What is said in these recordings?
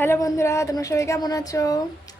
Hello বন্ধুরা, তোমরা সবাই কেমন আছো?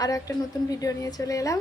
আরও একটা নতুন ভিডিও নিয়ে চলে এলাম।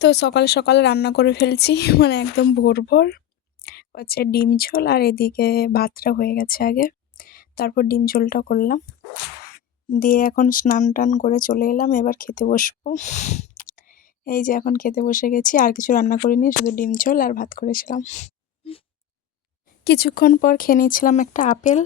তো সকাল সকাল রান্না করে ফেলছি, মানে একদম ভোর ভোর হচ্ছে ডিম ঝোল, আর এদিকে ভাতটা হয়ে গেছে আগে, তারপর ডিম ঝোলটা করলাম, দিয়ে এখন স্নান টান করে চলে এলাম, এবার খেতে বসবো। এই যে এখন খেতে বসে গেছি, আর কিছু রান্না করিনি, শুধু ডিম ঝোল আর ভাত করেছিলাম। কিছুক্ষণ পর খেয়ে নিয়েছিলাম একটা আপেল।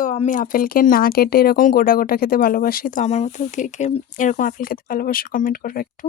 তো আমি আপেলকে না কেটে এরকম গোটা গোটা খেতে ভালোবাসি, তো আমার মতো কে কে এরকম আপেল খেতে ভালোবাসো কমেন্ট করো একটু।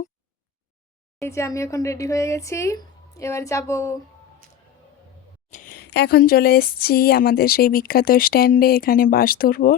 এই যে আমি এখন রেডি হয়ে গেছি, এবার যাব। এখন চলে এসেছি আমাদের সেই বিখ্যাত স্ট্যান্ডে, এখানে বাস ধরবো।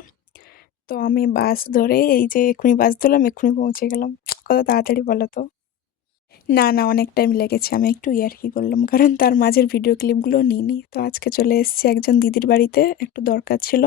তো আমি বাস ধরে এই যে এক্ষুনি বাস ধরলাম, এক্ষুনি পৌঁছে গেলাম। কত তাড়াতাড়ি বলো তো? না না, অনেক টাইম লেগেছে, আমি একটু ইয়ার্কি করলাম, কারণ তার মাঝের ভিডিও ক্লিপগুলো নিইনি। তো আজকে চলে এসেছি একজন দিদির বাড়িতে, একটু দরকার ছিল,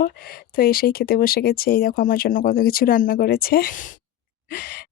তো এসেই খেতে বসে গেছে। এই দেখো আমার জন্য কত কিছু রান্না করেছে।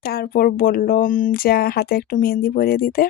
তারপর বললো যে হাতে একটু মেহেন্দি পরিয়ে দিতে,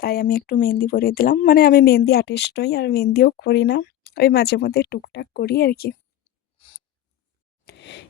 তাই আমি একটু মেহেন্দি পরিয়ে দিলাম। মানে আমি মেহেন্দি আর্টিস্ট নই, আর মেহেন্দিও করি না, ওই মাঝে মধ্যে টুকটাক করি আর কি।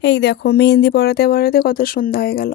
এই দেখো মেহেন্দি পরাতে পরাতে কত সন্ধ্যা হয়ে গেল,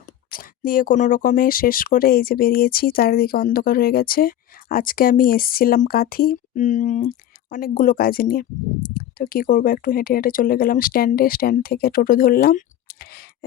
দিয়ে কোনো রকমে শেষ করে এই যে বেরিয়েছি, চারিদিকে অন্ধকার হয়ে গেছে। আজকে আমি এসছিলাম কাঁথি অনেকগুলো কাজ নিয়ে। তো কি করব, একটু হেঁটে হেঁটে চলে গেলাম স্ট্যান্ডে, স্ট্যান্ড থেকে টোটো ধরলাম।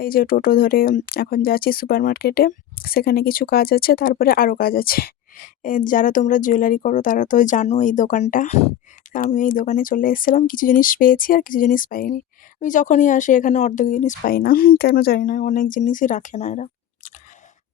এই যে টোটো ধরে এখন যাচ্ছি সুপার মার্কেটে, সেখানে কিছু কাজ আছে, তারপরে আরও কাজ আছে। যারা তোমরা জুয়েলারি করো তারা তো জানো এই দোকানটা। তা আমি এই দোকানে চলে এসেছিলাম, কিছু জিনিস পেয়েছি আর কিছু জিনিস পাইনি। আমি যখনই আসি এখানে অর্ধেক জিনিস পাই না, কেন জানি না, অনেক জিনিসই রাখে না এরা।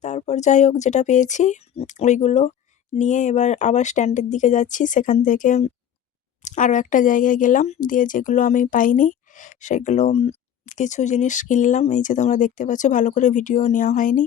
তারপর যাই হোক, যেটা পেয়েছি ওইগুলো নিয়ে এবার আবার স্ট্যান্ডের দিকে যাচ্ছি। সেখান থেকে আরও একটা জায়গায় গেলাম, দিয়ে যেগুলো আমি পাইনি সেগুলো কিছু জিনিস কিনলাম। এই যে তোমরা দেখতে পাচ্ছ, ভালো করে ভিডিও নেওয়া হয়নি।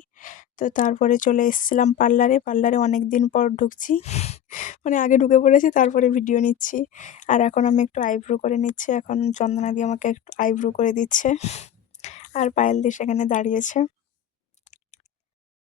তো তারপরে চলে এসেছিলাম পার্লারে। পার্লারে অনেক দিন পর ঢুকছি, মানে আগে ঢুকে পড়েছি, তারপরে ভিডিও নিচ্ছি। আর এখন আমি একটু আইব্রো করে নিচ্ছি, এখন চন্দনা দিয়ে আমাকে একটু আইব্রো করে দিচ্ছে, আর পায়েল দি সেখানে দাঁড়িয়েছে।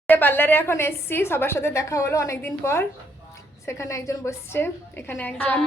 পার্লারে এখন এসছি, সবার সাথে দেখা হলো অনেকদিন পর। সেখানে একজন বসছে, এখানে একজন,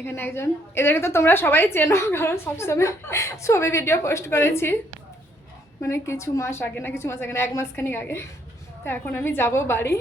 এখানে একজন। এদেরকে তো তোমরা সবাই চেনো, কারণ সবসময় ছবি ভিডিও পোস্ট করেছি, মানে কিছু মাস আগে, না কিছু মাস আগে না, 1 মাস খানিক আগে। তো এখন আমি যাব বাড়ি,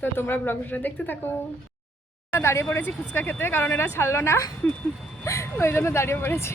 তো তোমরা ব্লগটা দেখতে থাকো। দাঁড়িয়ে পড়েছি ফুচকা খেতে, কারণ এরা ছাড়লো না, ওই জন্য দাঁড়িয়ে পড়েছি।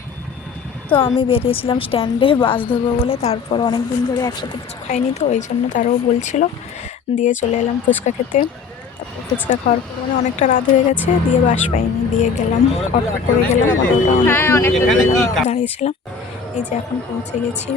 তো আমি বেরিয়েছিলাম স্ট্যান্ডে বাস ধরবো বলে, তারপর অনেক দিন ধরে একসাথে কিছু খাইনি, তো ওই জন্য তারাও বলছিল, দিয়ে চলে এলাম ফুচকা খেতে। তারপর ফুচকা খাওয়ার পর মানে অনেকটা রাত হয়ে গেছে, দিয়ে বাস পাইনি, দিয়ে গেলাম অটো করে গেলাম। অটোটা অনেকক্ষণ দাঁড়িয়েছিলাম। এই যে এখন পৌঁছে গেছি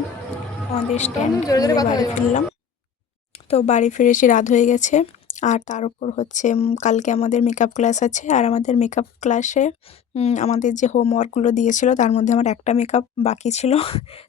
আমাদের স্ট্যান্ড, দিয়ে বাড়ি ফিরলাম। তো বাড়ি ফিরে এসে রাত হয়ে গেছে। আর তার উপর হচ্ছে কালকে আমাদের মেকআপ ক্লাস আছে, আর আমাদের মেকআপ ক্লাসে আমাদের যে হোমওয়ার্কগুলো দিয়েছিল তার মধ্যে আমার একটা মেকআপ বাকি ছিল।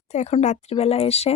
তো এখন রাত্রিবেলা এসে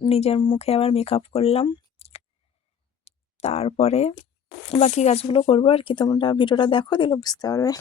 নিজের মুখে আবার মেকআপ করলাম, তারপরে বাকি কাজগুলো করবো আর কি। তোমরা ভিডিওটা দেখো, দিলে বুঝতে পারবে।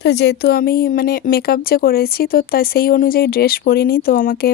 তো যেহেতু আমি মানে মেকআপ যে করেছি, তো তাই সেই অনুযায়ী ড্রেস পরিনি, তো আমাকে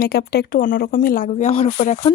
মেকআপটা একটু অন্যরকমই লাগবে আমার উপর এখন।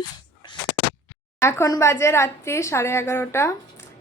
এখন বাজে রাত্রি 11:30।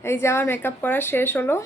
এই যে আমার মেকআপ করা শেষ হলো,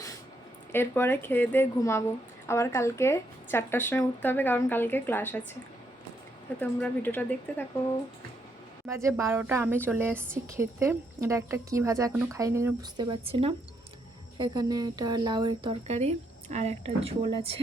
এরপরে খেয়ে দিয়ে ঘুমাবো। আবার কালকে 4টার সময় উঠতে হবে, কারণ কালকে ক্লাস আছে। তো তোমরা ভিডিওটা দেখতে থাকো। বাজে 12টা, আমি চলে এসেছি খেতে। এটা একটা কি ভাজা, এখনও খাইনি, বুঝতে পারছি না। এখানে এটা লাউয়ের তরকারি আর একটা ঝোল আছে।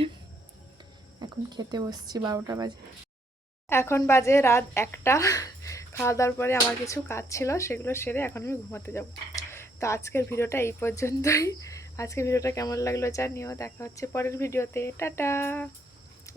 এখন খেতে বসছি, 12টা বাজে। এখন বাজে রাত 1টা। খাওয়া দাওয়ার পরে আমার কিছু কাজ ছিল, সেগুলো সেরে এখন আমি ঘুমাতে যাব। তো আজকের ভিডিওটা এই পর্যন্তই। আজকের ভিডিওটা কেমন লাগলো জানিও। দেখা হচ্ছে পরের ভিডিওতে। Tata,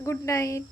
good night.